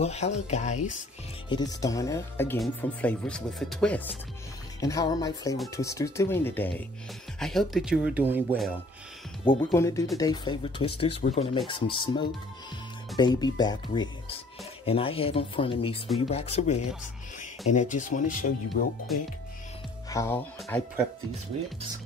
Well, hello guys. It is Donna again from Flavors with a Twist. And how are my flavor twisters doing today? I hope that you are doing well. What we're going to do today, flavor twisters, we're going to make some smoked baby back ribs. And I have in front of me 3 racks of ribs. And I just want to show you real quick how I prep these ribs.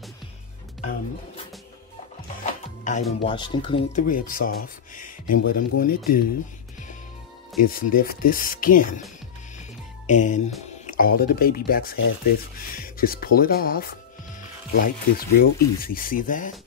I done washed and cleaned the ribs off. And what I'm going to do is lift this skin. And all of the baby backs have this. Just pull it off like this, real easy. See that?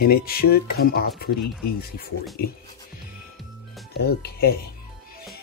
And it should come off pretty easy for you. Okay.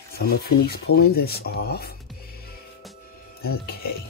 So I'm going to finish pulling this off. Okay.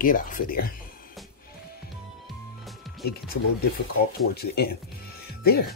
Get off of there. It gets a little difficult towards the end. There.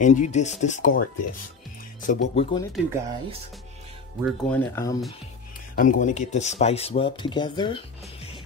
And you just discard this. So what we're going to do, guys, we're going to, I'm going to get the spice rub together,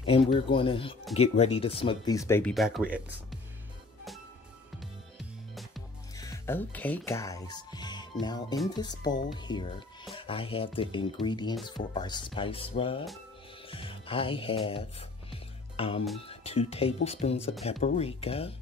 and we're going to get ready to smoke these baby back ribs. Okay, guys, now in this bowl here, I have the ingredients for our spice rub. I have 2 tablespoons of paprika.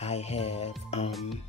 I have 1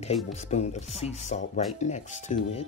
tablespoon of sea salt right next to it.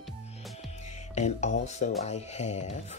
And also I have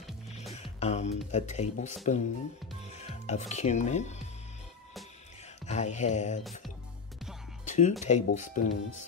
a tablespoon of cumin. I have 2 tablespoons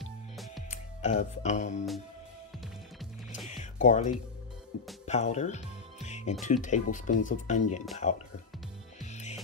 of garlic powder and 2 tablespoons of onion powder.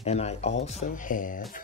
And I also have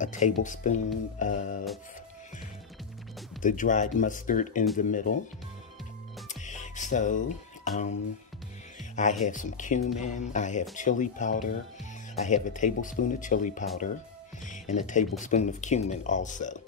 a tablespoon of the dried mustard in the middle. So, I have some cumin, I have chili powder, I have a tablespoon of chili powder, and a tablespoon of cumin also.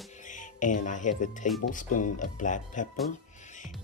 And I have a tablespoon of black pepper,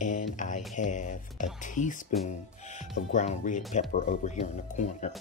and I have a teaspoon of ground red pepper over here in the corner.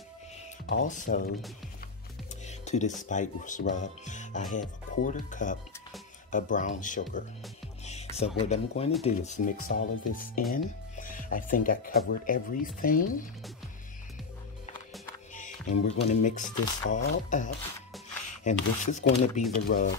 Also, to the spice rub, I have a 1/4 cup of brown sugar. So what I'm going to do is mix all of this in. I think I covered everything. And we're going to mix this all up. And this is going to be the rub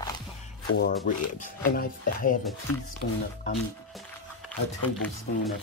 for our ribs. And I have a tablespoon of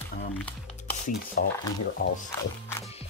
sea salt in here also.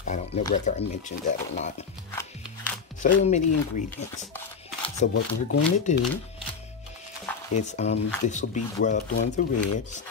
I don't know whether I mentioned that or not. So many ingredients. So what we're going to do is this will be rubbed on the ribs,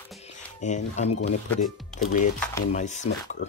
and I'm going to put the ribs in my smoker.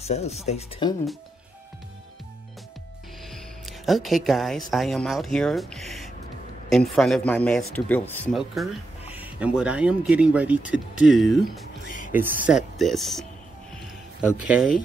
So stay tuned. Okay guys, I am out here in front of my Masterbuilt smoker, and what I am getting ready to do is set this. Okay,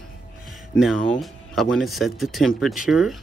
now I want to set the temperature.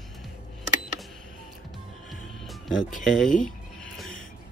Okay.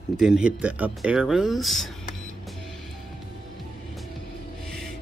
Then hit the up arrows.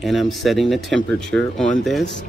And I'm setting the temperature on this.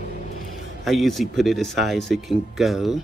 I usually put it as high as it can go.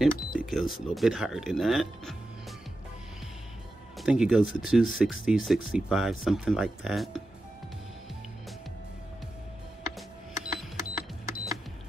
It goes a little bit higher than that. I think it goes to 260, 65, something like that.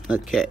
Okay.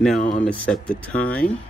Now I'm going to set the time.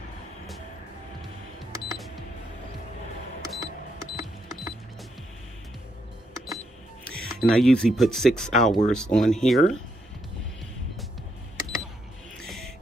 And I usually put 6 hours on here.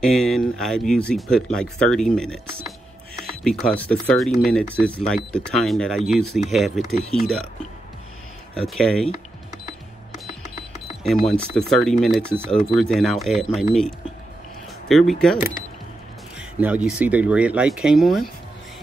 And I usually put like 30 minutes. Because the 30 minutes is like the time that I usually have it to heat up. Okay. And once the 30 minutes is over, then I'll add my meat. There we go. Now you see the red light came on?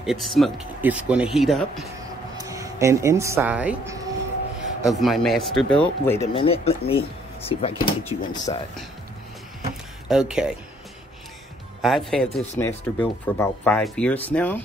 It's smoky. It's going to heat up. And inside of my Masterbuilt, wait a minute, let me see if I can get you inside. Okay. I've had this Masterbuilt for about 5 years now,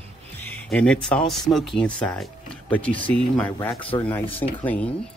and it's all smoky inside. But you see my racks are nice and clean.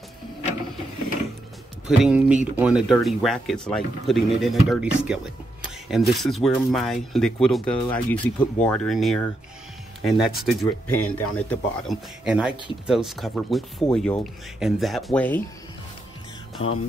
putting meat on a dirty rack is like putting it in a dirty skillet. And this is where my liquid will go. I usually put water in there, and that's the drip pan down at the bottom. And I keep those covered with foil, and that way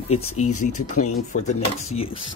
it's easy to clean for the next use.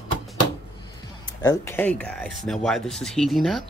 Okay guys, now while this is heating up,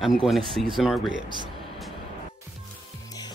I'm going to season our ribs.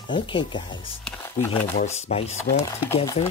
Okay guys, we have our spice rub together,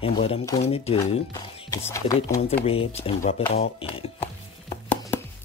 and what I'm going to do is put it on the ribs and rub it all in.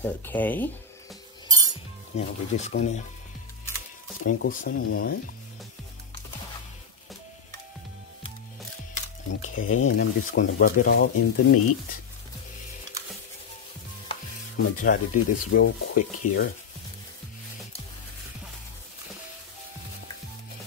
Okay, now we're just going to sprinkle some on. Okay, and I'm just going to rub it all in the meat. I'm going to try to do this real quick here,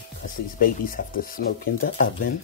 because these babies have to smoke in the oven.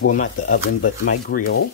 Well, not the oven, but my grill.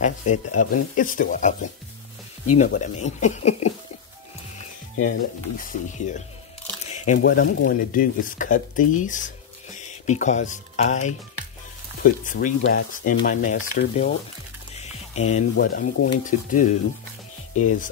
I said the oven. It's still an oven. You know what I mean. And let me see here. And what I'm going to do is cut these, because I put 3 racks in my Masterbuilt. And what I'm going to do is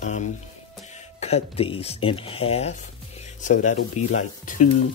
cut these in half, so that'll be like 2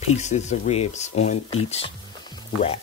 pieces of ribs on each rack.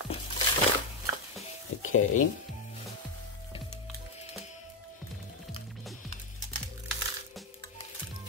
Okay.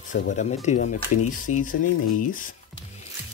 So what I'm going to do, I'm going to finish seasoning these,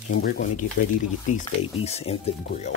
and we're going to get ready to get these babies in the grill.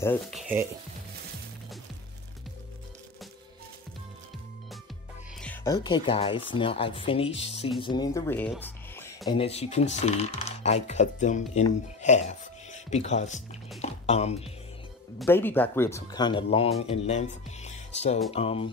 Okay. Okay guys, now I finished seasoning the ribs, and as you can see, I cut them in half, because baby back ribs are kind of long in length, so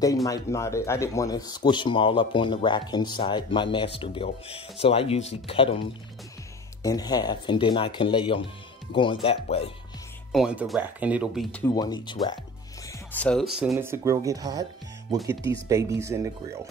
they might not, I didn't want to squish them all up on the rack inside my Masterbuilt, so I usually cut them in half, and then I can lay them going that way on the rack, and it'll be 2 on each rack. So as soon as the grill get hot, we'll get these babies in the grill.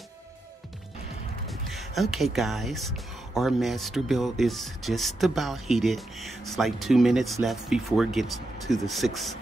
Okay guys, our Masterbuilt is just about heated. It's like 2 minutes left before it gets to the 6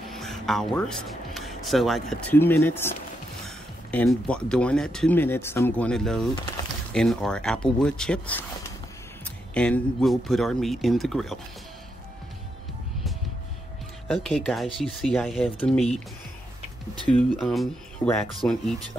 hours. So I got 2 minutes, and during that 2 minutes, I'm going to load in our applewood chips, and we'll put our meat in the grill. Okay guys, you see I have the meat, 2 racks on each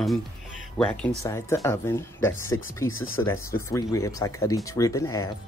rack inside the oven. That's 6 pieces, so that's the 3 ribs. I cut each rib in half.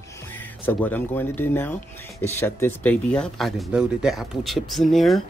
So what I'm going to do now is shut this baby up. I done loaded the apple chips in there,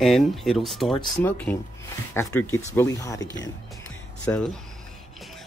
and it'll start smoking after it gets really hot again. So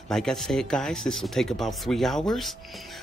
like I said guys, this will take about 3 hours.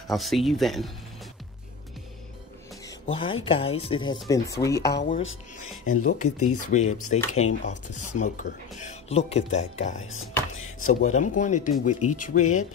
I'll see you then. Well, hi guys, it has been 3 hours, and look at these ribs. They came off the smoker. Look at that, guys. So what I'm going to do with each rib,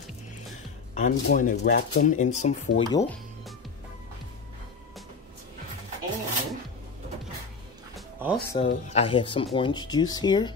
I'm going to wrap them in some foil. And also, I have some orange juice here.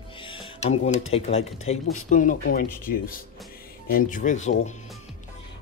I'm going to take like a tablespoon of orange juice and drizzle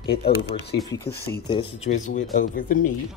it over. See if you can see this. Drizzle it over the meat.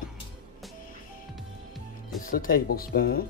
It's a tablespoon.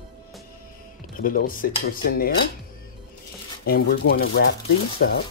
Put a little citrus in there. And we're going to wrap these up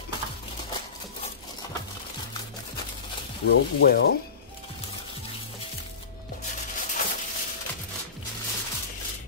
real well.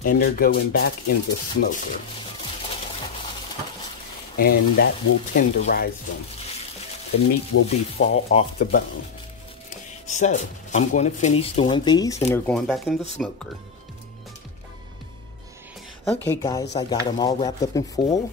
And they're going back in the smoker. And that will tenderize them. The meat will fall off the bone. So, I'm going to finish doing these, and they're going back in the smoker. Okay guys, I got them all wrapped up in foil,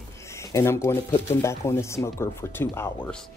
and I'm going to put them back on the smoker for 2 hours.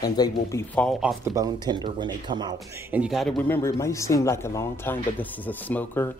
And they will fall off the bone tender when they come out. And you got to remember, it might seem like a long time, but this is a smoker,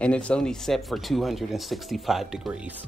and it's only set for 265 degrees.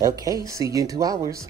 Okay, see you in 2 hours.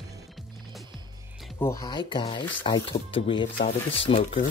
Well, hi guys, I took the ribs out of the smoker.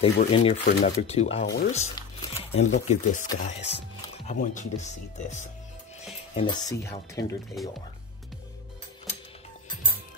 They were in there for another 2 hours. And look at this, guys. I want you to see this and to see how tender they are.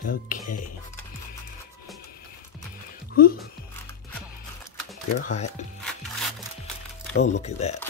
Okay. Whew. They're hot. Oh, look at that.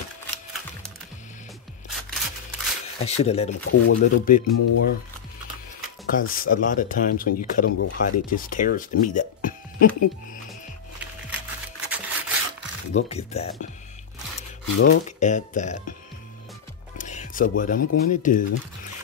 I should have let them cool a little bit more, because a lot of times when you cut them real hot, it just tears the meat up. Look at that. Look at that. So what I'm going to do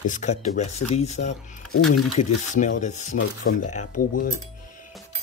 is cut the rest of these up. Oh, and you could just smell the smoke from the apple wood.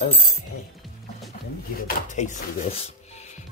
Okay, let me get a little taste of this.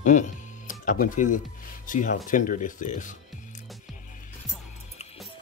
I want you to see how tender this is.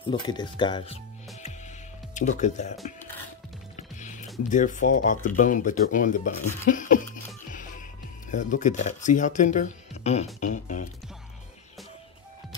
Look at this, guys. Look at that. They're fall off the bone, but they're on the bone. Look at that. See how tender?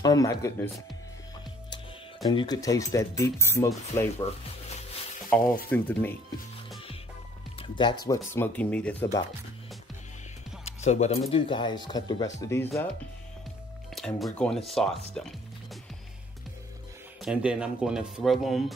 Oh my goodness. And you could taste that deep smoke flavor all through the meat. That's what smoky meat is about. So what I'm gonna do, guys, cut the rest of these up, and we're going to sauce them. And then I'm going to throw them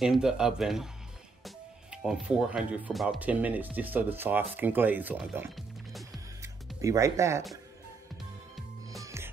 in the oven on 400 for about 10 minutes, just so the sauce can glaze on them. Be right back.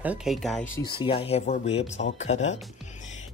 Okay, guys, you see I have our ribs all cut up.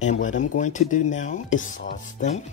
And what I'm going to do now is sauce them.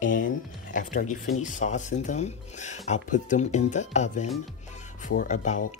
And after I get finished saucing them, I'll put them in the oven for about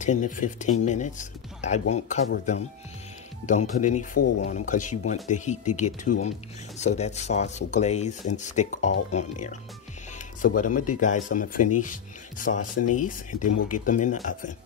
10 to 15 minutes. I won't cover them. Don't put any foil on them, because you want the heat to get to them so that sauce will glaze and stick all on there. So what I'm gonna do, guys, I'm gonna finish saucing these, and then we'll get them in the oven.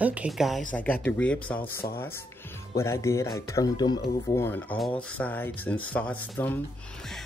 Okay, guys, I got the ribs all sauced. What I did, I turned them over on all sides and sauced them.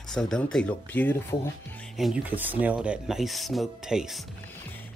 So don't they look beautiful? And you can smell that nice smoke taste.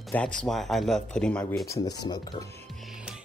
That's why I love putting my ribs in the smoker.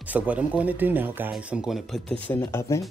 So what I'm going to do now, guys, I'm going to put this in the oven,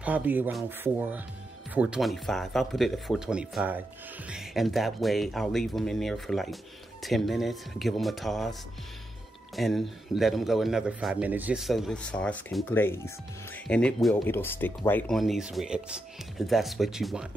probably around 425. I'll put it at 425. And that way, I'll leave them in there for like 10 minutes, give them a toss, and let them go another 5 minutes, just so the sauce can glaze. And it'll stick right on these ribs. That's what you want.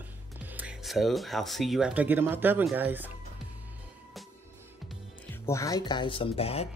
So I'll see you after I get them out the oven, guys. Well, hi guys, I'm back.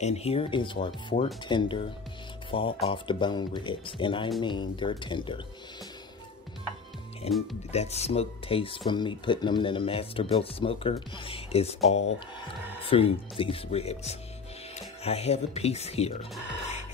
And here is our 4 tender fall off the bone ribs. And I mean, they're tender. And that smoke taste from me putting them in a Masterbuilt smoker is all through these ribs. I have a piece here,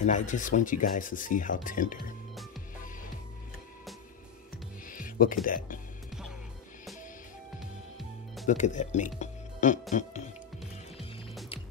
and I just want you guys to see how tender. Look at that. Look at that meat.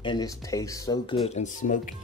And this tastes so good and smoky.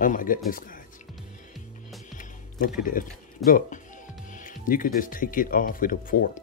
Oh my goodness, guys. Look at this. Look. You could just take it off with a fork.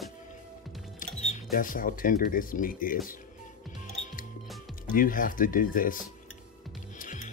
That's how tender this meat is. You have to do this.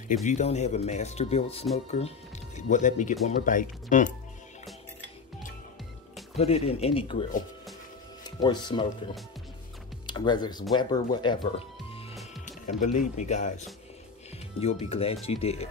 If you don't have a Masterbuilt smoker, well, let me get one more bite. Put it in any grill or smoker, whether it's Weber, whatever. And believe me, guys, you'll be glad you did.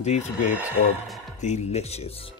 These ribs are delicious.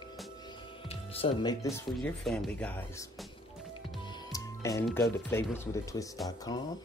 So make this for your family, guys. And go to flavorswithatwist.com.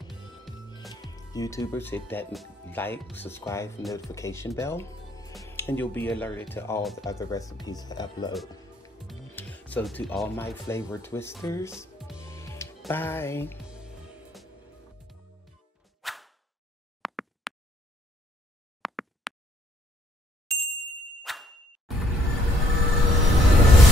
YouTubers, hit that like, subscribe, and notification bell, and you'll be alerted to all the other recipes I upload. So to all my flavor twisters, bye.